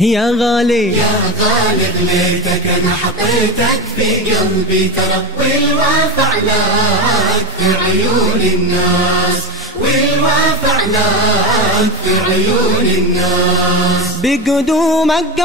يا غالي يا غالي غليتك انا حطيتك في قلبي ترى، والوافع لك في عيون الناس، والوافع لك في عيون الناس. بقدومك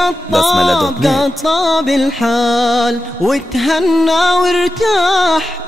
قطاب الحال، وتهنى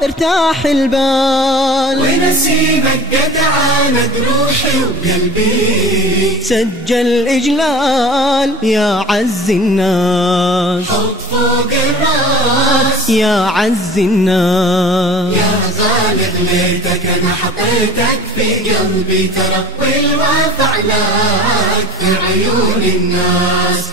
وارتاح البال، ونسيمك قد عاند روحي وقلبي، سجل إجلال يا عز الناس، حط فوق الراس يا عز الناس. يا غالي غليتك انا حطيتك في قلبي ترى، والوافع لك في عيون الناس،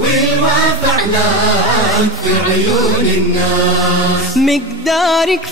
والوافع لك في عيون الناس. مقدارك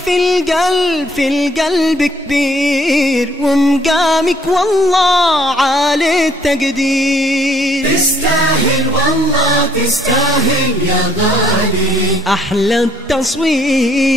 في القلب كبير، ومقامك والله عالي التقدير، تستاهل والله تستاهل يا غالي أحلى التصوير.